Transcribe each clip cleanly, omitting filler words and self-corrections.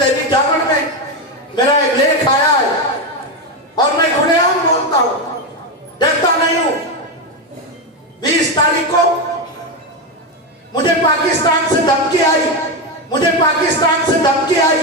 दैनिक जागरण में मेरा एक लेख आया है और मैं खुलेआम बोलता हूं, डरता नहीं हूं। 20 तारीख को मुझे पाकिस्तान से धमकी आई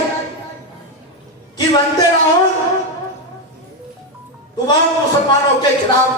कि बनते रहो, तू बहुत मुसलमानों के खिलाफ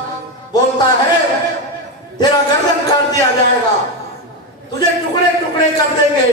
बोलता है, तेरा गर्दन काट दिया जाएगा, तुझे टुकड़े टुकड़े कर देंगे।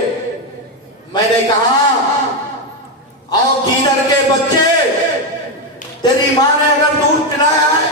मैंने कहा, आओ गीदड़ के बच्चे, तेरी मां ने अगर दूध पिलाया है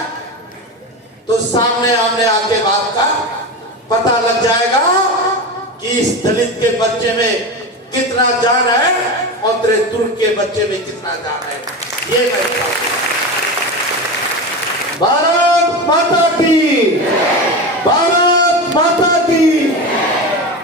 तो सामने आमने आके बात का पता लग जाएगा कि इस दलित के बच्चे में कितना जान है और तेरे तुर्क के बच्चे में कितना जान है। ये मैं भारत माता की, भारत माता की,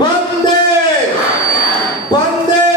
वंदे वंदे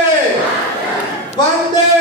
वंदे।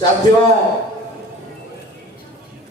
साथियों,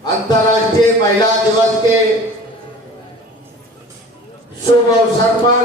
अंतर्राष्ट्रीय महिला दिवस के शुभ अवसर पर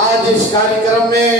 आज इस कार्यक्रम में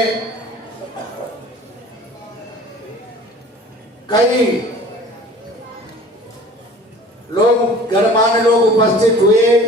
कई लोग, गणमान्य लोग उपस्थित हुए।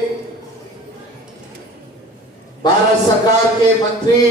भारत सरकार के मंत्री,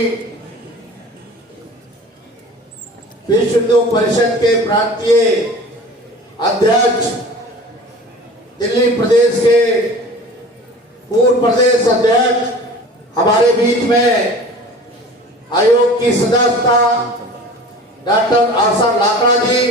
विश्व हिंदू परिषद के प्रांतीय अध्यक्ष, दिल्ली प्रदेश के पूर्व प्रदेश अध्यक्ष, हमारे बीच में आयोग की सदस्यता डॉक्टर आशा लाकड़ा जी,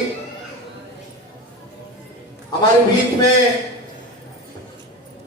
हमारे बीच में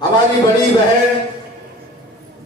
हमारी बड़ी बहन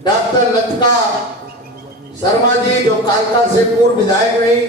डॉक्टर लतिका शर्मा जी जो कालका से पूर्व विधायक रही,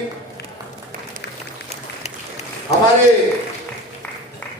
हमारे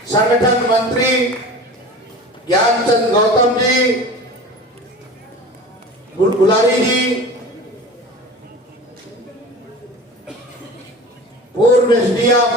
संगठन मंत्री ज्ञानचंद गौतम जी, गुलारी जी, पूर्व एसडीएम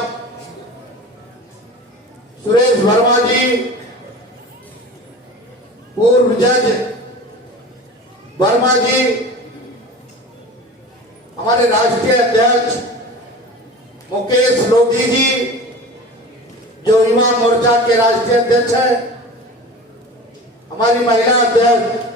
सुरेश वर्मा जी, पूर्व जज वर्मा जी, हमारे राष्ट्रीय अध्यक्ष मुकेश लोधी जी जो इमाम मोर्चा के राष्ट्रीय अध्यक्ष है, हमारी महिला अध्यक्ष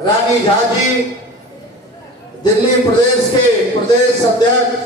रानी झा जी, दिल्ली प्रदेश के प्रदेश अध्यक्ष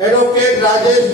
एडवोकेट राजेश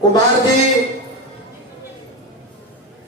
कुमार जी,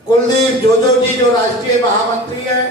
कुलदीप जोजो जी जो राष्ट्रीय महामंत्री हैं,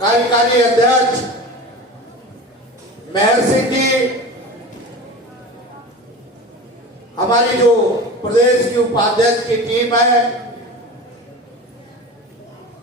कार्यकारी अध्यक्ष मेहर सिंह जी, हमारी जो प्रदेश की उपाध्यक्ष की टीम है,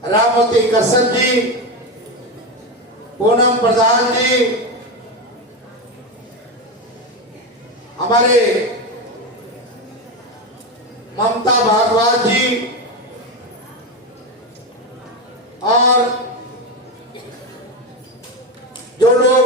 रामवती कसम जी, पूनम प्रधान जी, हमारे ममता भारद्वाज जी और जो लोग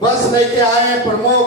बस लेके आए हैं प्रमुख,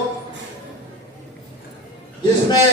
जिसमें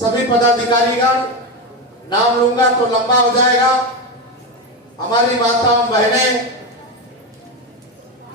सभी पदाधिकारीगण, नाम लूंगा तो लंबा हो जाएगा। हमारी माताओं बहनें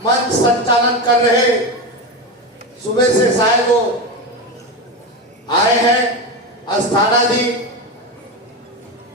मंच संचालन कर रहे, सुबह से शायद वो आए हैं। अस्थाना जी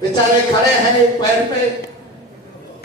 बेचारे खड़े हैं एक पैर पे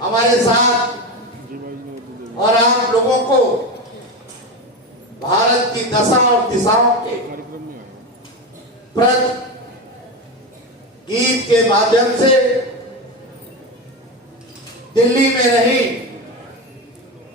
हमारे साथ, और आप लोगों को भारत की दशा और दिशाओं के प्रति गीत के माध्यम से दिल्ली में नहीं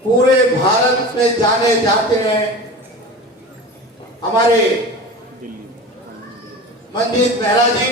पूरे भारत में जाने जाते हैं। हमारे मंजीत मेहरा जी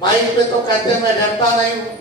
माइक पे तो कहते हैं मैं डरता नहीं हूं,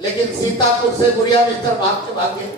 लेकिन सीतापुर से बुढ़िया मिस्टर भाग के भागे,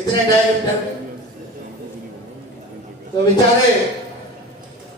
इतने डर तो बेचारे।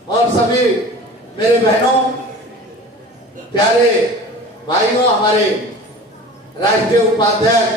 और सभी मेरे बहनों, प्यारे भाइयों, हमारे राष्ट्रीय उपाध्यक्ष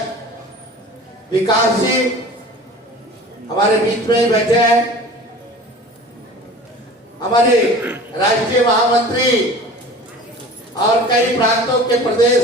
विकास जी हमारे बीच में ही बैठे हैं, हमारे राष्ट्रीय महामंत्री और कई प्रांतों के प्रदेश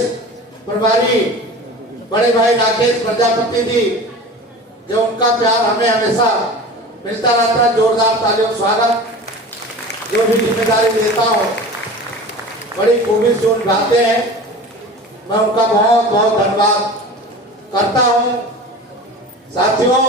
प्रभारी बड़े भाई राकेश प्रजापति जी, जो उनका प्यार हमें हमेशा मिलता रहता है। जोरदार तालियों स्वागत। जो भी जिम्मेदारी देता हूँ बड़ी खूबी से निभाते हैं, मैं उनका बहुत बहुत धन्यवाद करता हूँ। साथियों,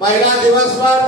महिला दिवस पर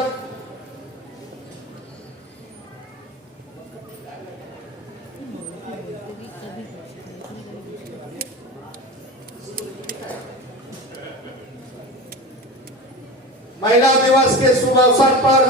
महिला दिवस के शुभ अवसर पर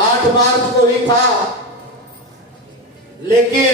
8 मार्च को ही था, लेकिन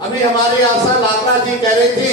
अभी हमारी आशा लाखरा जी कह रही थी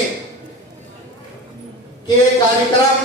कि ये कार्यक्रम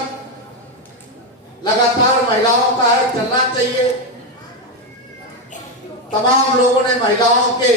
लगातार महिलाओं का है, चलना चाहिए। तमाम लोगों ने महिलाओं के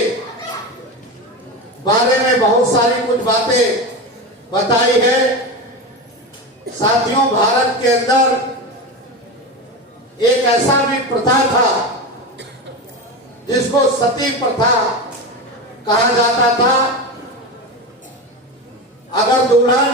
बारे में बहुत सारी कुछ बातें बताई है। साथियों, भारत के अंदर एक ऐसा भी प्रथा था जिसको सती प्रथा कहा जाता था। अगर दुल्हन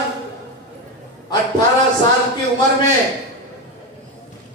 18 साल की उम्र में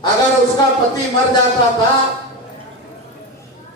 अगर उसका पति मर जाता था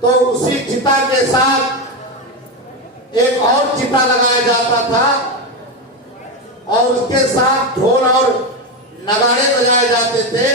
तो उसी चिता के साथ एक और चिता लगाया जाता था और उसके साथ ढोल और नगाड़े बजाए जाते थे।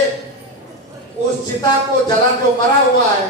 उस चिता को जला, जो मरा हुआ है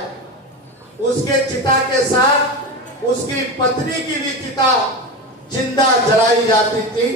उसके चिता के साथ उसकी पत्नी की भी चिता जिंदा जलाई जाती थी।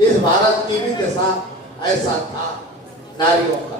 इस भारत की भी दशा ऐसा था नारियों का,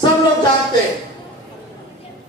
सब लोग जानते हैं।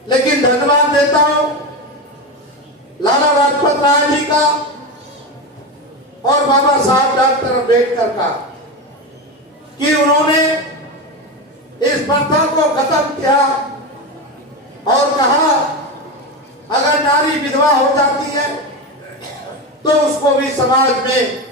लेकिन धन्यवाद देता हूं लाला लाजपत राय जी का और बाबा साहब डॉक्टर अम्बेडकर का कि उन्होंने इस प्रथा को खत्म किया और कहा अगर नारी विधवा हो जाती है तो उसको भी समाज में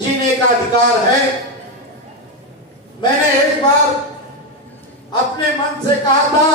जीने का अधिकार है। मैंने एक बार अपने मन से कहा था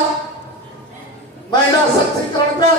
महिला सशक्तिकरण पर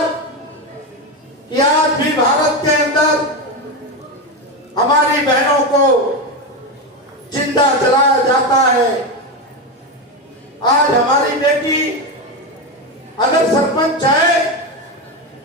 कि आज भी भारत के अंदर हमारी बहनों को जिंदा जलाया जाता है। आज हमारी बेटी अगर सरपंच है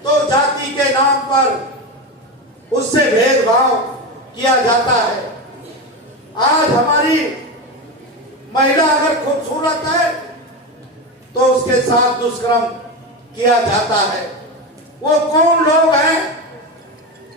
तो जाति के नाम पर उससे भेदभाव किया जाता है। आज हमारी महिला अगर खूबसूरत है तो उसके साथ दुष्कर्म किया जाता है। वो कौन लोग हैं,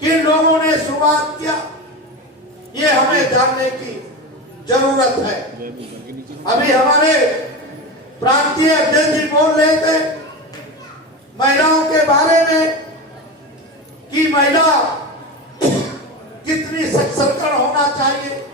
किन लोगों ने शुरुआत किया, ये हमें जानने की जरूरत है। अभी हमारे प्रांतीय अध्यक्ष जी बोल रहे थे महिलाओं के बारे में कि महिला कितनी सशक्तिकरण होना चाहिए।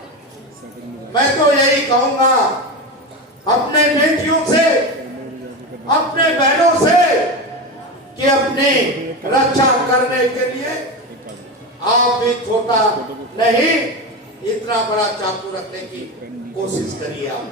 मैं तो यही कहूंगा अपने बेटियों से, अपने बहनों से कि अपनी रक्षा करने के लिए आप भी छोटा नहीं इतना बड़ा चाकू रखने की कोशिश करिए। आप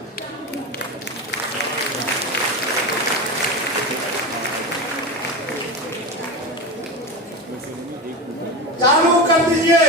चालू कर दीजिए।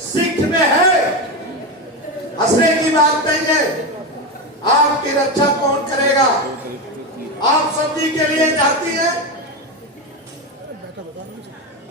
सिख में है, हंसने की बात नहीं है। आपकी रक्षा कौन करेगा? आप सब्जी के लिए जाती है,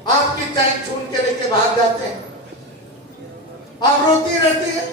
आपकी चैन छून के लेके भाग जाते हैं, आप रोती रहती है।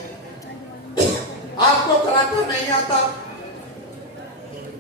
आपको कराटा नहीं आता,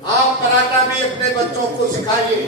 आप कराटा भी अपने बच्चों को सिखाइए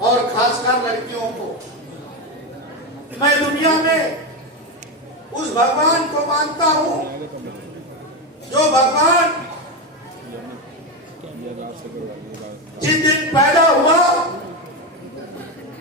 और खासकर लड़कियों को। मैं दुनिया में उस भगवान को मानता हूं जो भगवान जिस दिन पैदा हुआ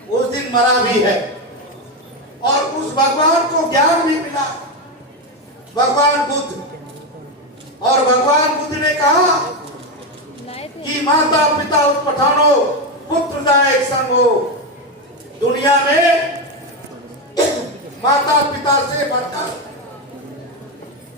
उस दिन मरा भी है और उस भगवान को ज्ञान भी मिला। भगवान बुद्ध, और भगवान बुद्ध ने कहा कि माता पिता उत्पठानो पुत्र दायक संग हो। दुनिया में माता पिता से बढ़कर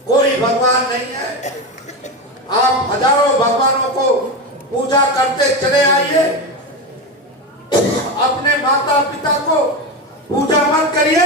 कोई भगवान नहीं है। आप हजारों भगवानों को पूजा करते चले आइए, अपने माता पिता को पूजा मत करिए,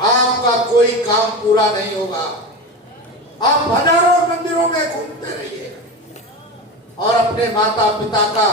आपका कोई काम पूरा नहीं होगा। आप हजारों मंदिरों में घूमते रहिए और अपने माता पिता का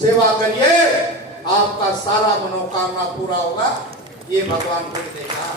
सेवा करिए, आपका सारा मनोकामना पूरा होगा। ये भगवान बुद्ध ने कहा।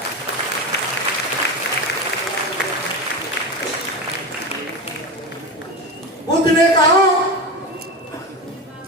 बुद्ध ने कहा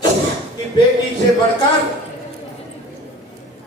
कि बेटी से बढ़कर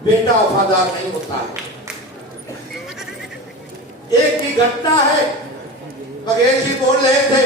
बेटा वफादार नहीं होता है। एक की घटना है, महेश जी बोल रहे थे,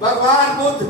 भगवान बुद्ध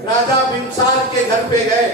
राजा बिम्बसार के घर पे गए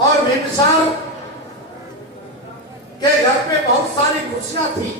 और बिम्बसार के घर पे बहुत सारी खुशियां थी।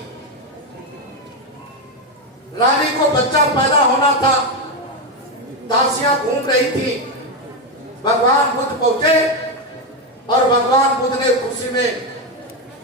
रानी को बच्चा पैदा होना था, दासियां घूम रही थी। भगवान बुद्ध पहुंचे और भगवान बुद्ध ने खुशी में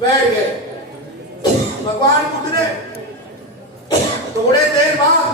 बैठ गए। भगवान बुद्ध ने थोड़े देर बाद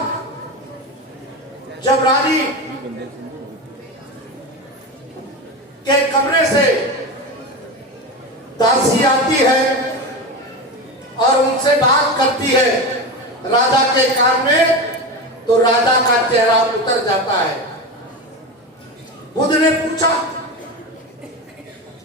जब रानी के कमरे से दासी आती है और उनसे बात करती है राजा के कान में, तो राजा का चेहरा उतर जाता है। बुद्ध ने पूछा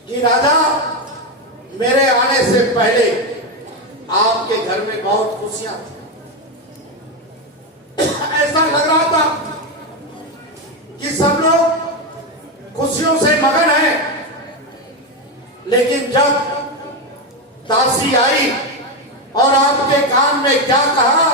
कि राजा, मेरे आने से पहले आपके घर में बहुत खुशियां थी, ऐसा लग रहा था कि सब लोग खुशियों से मगन हैं, लेकिन जब दासी आई और आपके कान में क्या कहा,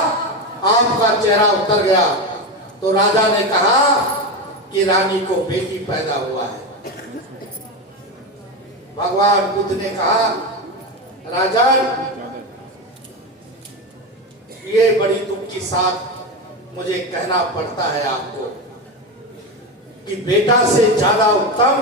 आपका चेहरा उतर गया। तो राजा ने कहा कि रानी को बेटी पैदा हुआ है। भगवान बुद्ध ने कहा, राजन, ये बड़ी दुख की साथ मुझे कहना पड़ता है आपको कि बेटा से ज्यादा उत्तम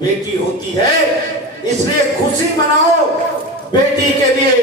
बेटी होती है, इसलिए खुशी मनाओ बेटी के लिए।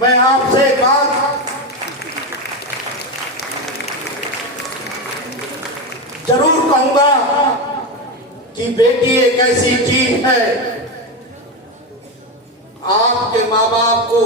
मैं आपसे एक बात जरूर कहूंगा कि बेटी एक ऐसी चीज है, आपके माँ बाप को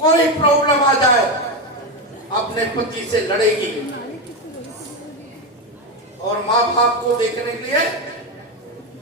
कोई प्रॉब्लम आ जाए, अपने पति से लड़ेगी और माँ बाप को देखने के लिए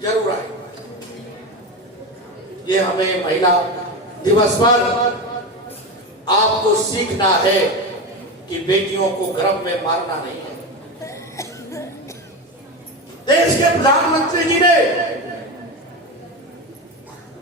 जरूर आएगी। ये हमें महिला दिवस पर आपको सीखना है कि बेटियों को गर्भ में मारना नहीं है। देश के प्रधानमंत्री जी ने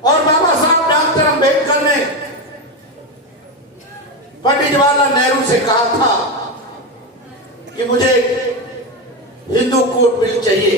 और बाबा साहब डॉक्टर अंबेडकर ने पंडित जवाहरलाल नेहरू से कहा था कि मुझे हिंदू कोड बिल चाहिए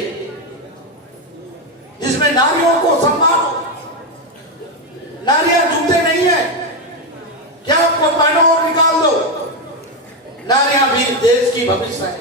जिसमें नारियों को सम्मान हो। नारियां जूते नहीं है, क्या आपको पहनो और निकाल दो। नारियां भी देश की भविष्य है।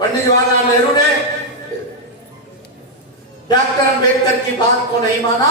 पंडित जवाहरलाल नेहरू ने डॉक्टर अंबेडकर की बात को नहीं माना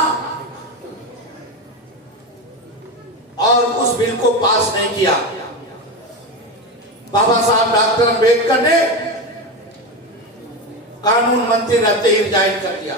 और उस बिल को पास नहीं किया। बाबा साहब डॉक्टर अंबेडकर ने कानून मंत्री रहते ही रिजाइन कर दिया।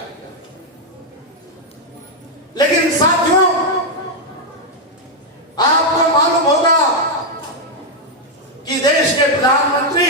लेकिन साथियों, आपको मालूम होगा कि देश के प्रधानमंत्री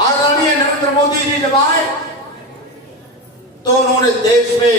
आदरणीय नरेंद्र मोदी जी जब आए तो उन्होंने देश में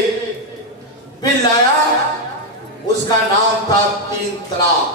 बिल लाया, उसका नाम था 3 तलाक।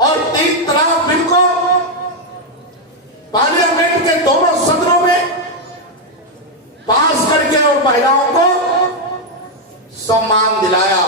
और 3 तलाक बिल को पार्लियामेंट के दोनों सदनों में पास करके और महिलाओं को सम्मान दिलाया।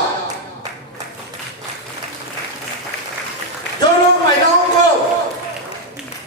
जो लोग महिलाओं को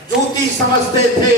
जूती समझते थे,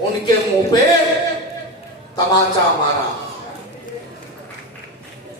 उनके मुंह पे तमाचा मारा।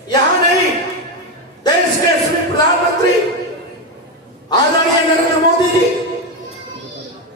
यहां नहीं, देश के श्री प्रधानमंत्री आदरणीय नरेंद्र मोदी जी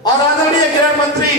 और आदरणीय गृह मंत्री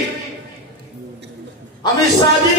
अमित शाह जी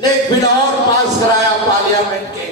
ने एक बिल और पास कराया पार्लियामेंट के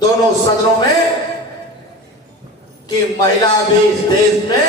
दोनों सदनों में, कि महिला भी इस देश में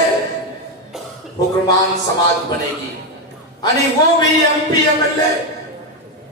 हुक्मरान समाज बनेगी, यानी वो भी एमपी एमएलए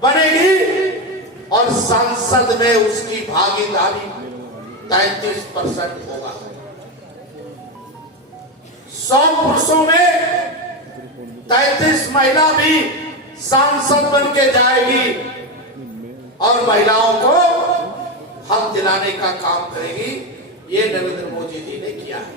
बनेगी और संसद में उसकी भागीदारी 33% होगा। 100 पुरुषों में 33 महिला भी सांसद बन के जाएगी और महिलाओं को हक दिलाने का काम करेगी। ये नरेंद्र मोदी जी ने किया है।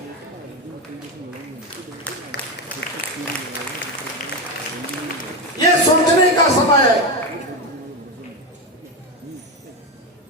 ये सोचने का समय है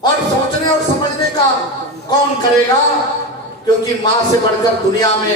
और सोचने और समझने का कौन करेगा, क्योंकि मां से बढ़कर दुनिया में,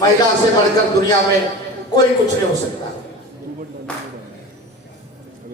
महिला से बढ़कर दुनिया में कोई कुछ नहीं हो सकता।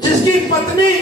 जिसकी पत्नी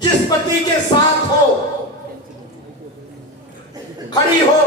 जिस पति के साथ हो, खड़ी हो,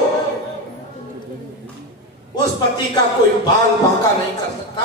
उस पति का कोई बाल बांका नहीं कर सकता।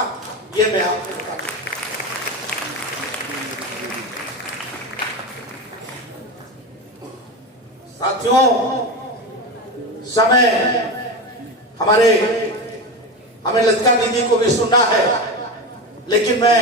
ये मैं आपको बता दूं। साथियों, समय हमें लतिका दीदी को भी सुनना है, लेकिन मैं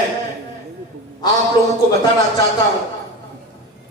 आप लोगों को बताना चाहता हूं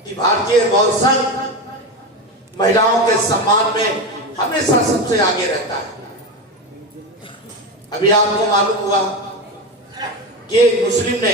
कि भारतीय बौद्ध संघ महिलाओं के सम्मान में हमेशा सबसे आगे रहता है। अभी आपको मालूम हुआ कि एक मुस्लिम ने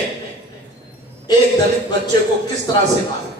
एक दलित बच्चे को किस तरह से मारा।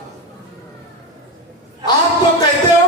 आप तो कहते हो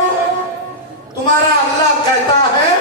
तुम्हारा अल्लाह कहता है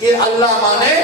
कि अल्लाह माने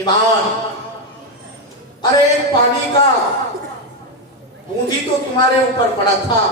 ईमान। अरे एक पानी का बूंदी तो तुम्हारे ऊपर पड़ा था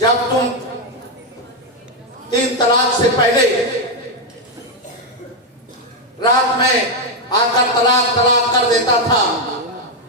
जब तुम 3 तलाक से पहले रात में आकर तलाक कर देता था,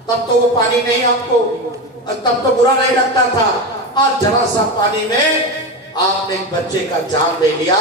तब तो वो पानी नहीं, आपको तब तो बुरा नहीं लगता था। और जरा सा पानी में आपने एक बच्चे का जान ले लिया,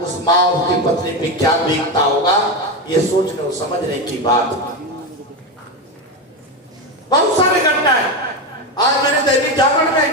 उस माँ उसकी पत्नी पे क्या बीतता होगा, ये सोचने और समझने की बात। बहुत सारी घटनाएं आज मेरे दैनिक जागरण में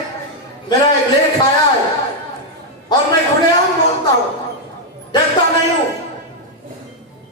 मेरा एक लेख आया है और मैं खुलेआम बोलता हूं, डरता नहीं हूं।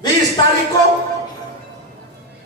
20 तारीख को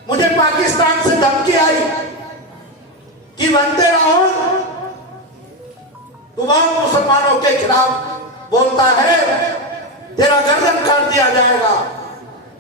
मुझे पाकिस्तान से धमकी आई कि बनते रहो, तू बहुत मुसलमानों के खिलाफ बोलता है, तेरा गर्दन काट दिया जाएगा,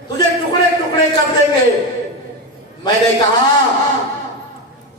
तुझे टुकड़े टुकड़े कर देंगे। मैंने कहा,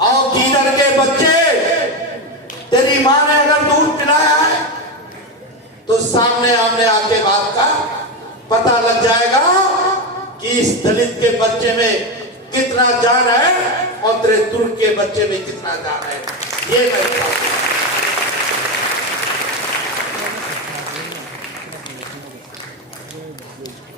आओ गीदड़ के बच्चे, तेरी मां ने अगर दूध पिलाया है तो सामने आमने आके बात का पता लग जाएगा कि इस दलित के बच्चे में कितना जान है और तेरे तुर्क के बच्चे में कितना जान है। ये मैं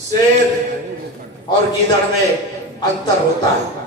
शेर और गीदड़ में अंतर होता है।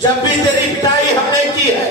जब भी तेरी पिटाई हमने की है,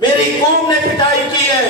मेरी कौम ने पिटाई की है,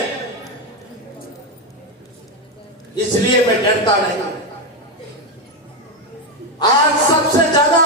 इसलिए मैं डरता नहीं। आज सबसे ज्यादा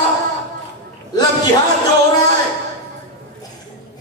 लव जिहाद जो हो रहा है,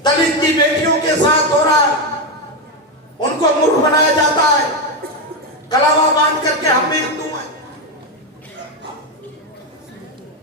दलित की बेटियों के साथ हो रहा है, उनको मूर्ख बनाया जाता है, कलावा बांध करके हम भी हिंदू हैं,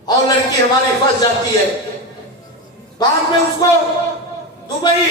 और लड़की हमारी फंस जाती है। बाद में उसको दुबई,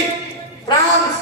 फ्रांस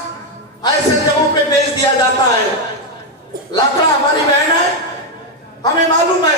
ऐसे जगहों पे भेज दिया जाता है। लाकड़ा हमारी बहन है, हमें मालूम है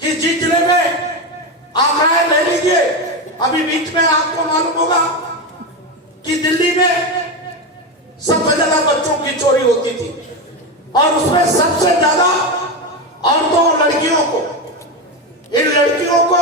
कि जिस जिले में आंकड़ाएं ले लीजिए, अभी बीच में आपको मालूम होगा कि दिल्ली में सबसे ज्यादा बच्चों की चोरी होती थी और उसमें सबसे ज्यादा औरतों और लड़कियों को, इन लड़कियों को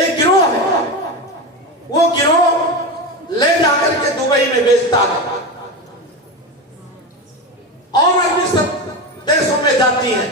एक गिरोह है, वो गिरोह ले जाकर के दुबई में बेचता है और अन्य सब देशों में जाती है।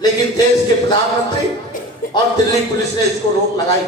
लेकिन देश के प्रधानमंत्री और दिल्ली पुलिस ने इसको रोक लगाई।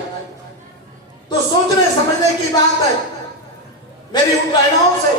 तो सोचने समझने की बात है मेरी उन बहनों से,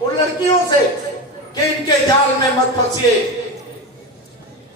उन लड़कियों से, कि इनके जाल में मत फंसिए।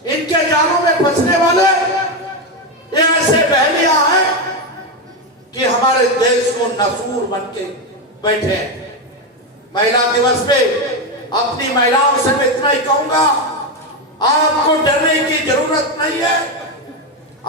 इनके जालों में फंसने वाले ये ऐसे बहलियां हैं कि हमारे देश को नसूर बन के बैठे हैं। महिला दिवस पे अपनी महिलाओं से मैं इतना ही कहूंगा, आपको डरने की जरूरत नहीं है।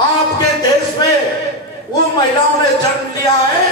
आपके देश में वो महिलाओं ने जन्म लिया है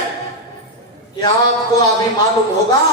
कि आपको अभी मालूम होगा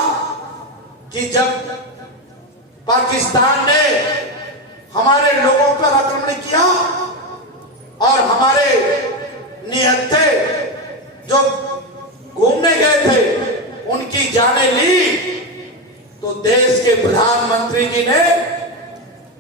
कि जब पाकिस्तान ने हमारे लोगों पर आक्रमण किया और हमारे निहत्थे जो घूमने गए थे उनकी जानें ली, तो देश के प्रधानमंत्री जी ने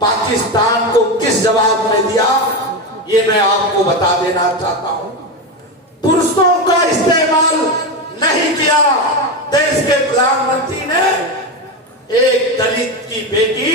पाकिस्तान को किस जवाब में दिया, ये मैं आपको बता देना चाहता हूं। पुरुषों का इस्तेमाल नहीं किया देश के प्रधानमंत्री ने, एक दलित की बेटी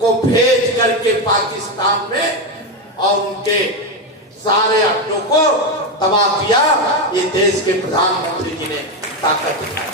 को भेज करके पाकिस्तान में और उनके सारे अड्डों को तबाह किया। ये देश के प्रधानमंत्री जी ने ताकत दिखाई,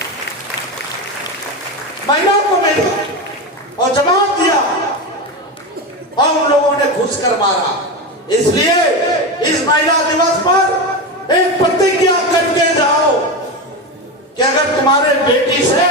महिलाओं को भेजा और जवाब दिया और उन लोगों ने घुसकर मारा। इसलिए इस महिला दिवस पर एक प्रतिज्ञा करके जाओ कि अगर तुम्हारे बेटी से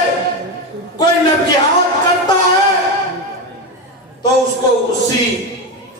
कोई नबगिहात करता है तो उसको उसी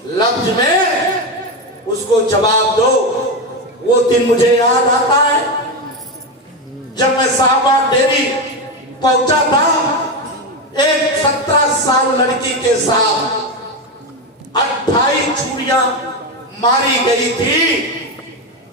लफ्ज में उसको जवाब दो। वो दिन मुझे याद आता है जब मैं शाहबाद डेयरी पहुंचा था, एक 17 साल लड़की के साथ 28 छुरियां मारी गई थी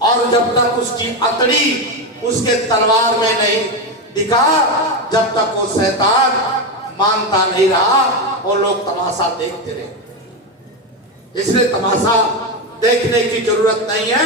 और जब तक उसकी अतड़ी उसके तलवार में नहीं दिखा, जब तक वो शैतान मानता नहीं रहा और लोग तमाशा देखते रहे। इसलिए तमाशा देखने की जरूरत नहीं है।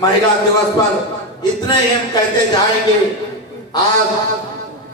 महिला दिवस पर इतने ही हम कहते जाएंगे। आज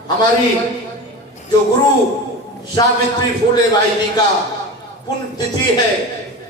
हमारी जो गुरु सावित्री फूले बाई जी का पुण्यतिथि है,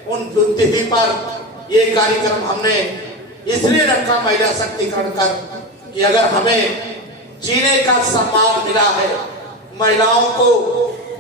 उन पुण्यतिथि पर ये कार्यक्रम हमने इसलिए रखा महिला शक्तिकरण कर कि अगर हमें जीने का सम्मान मिला है, महिलाओं को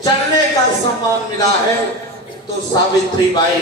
चलने का सम्मान मिला है, तो सावित्री बाई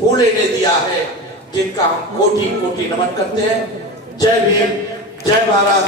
फूले ने दिया है, जिनका हम कोटि कोटि नमन करते हैं। जय भीम, जय भारत,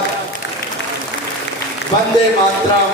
वंदे मातरम।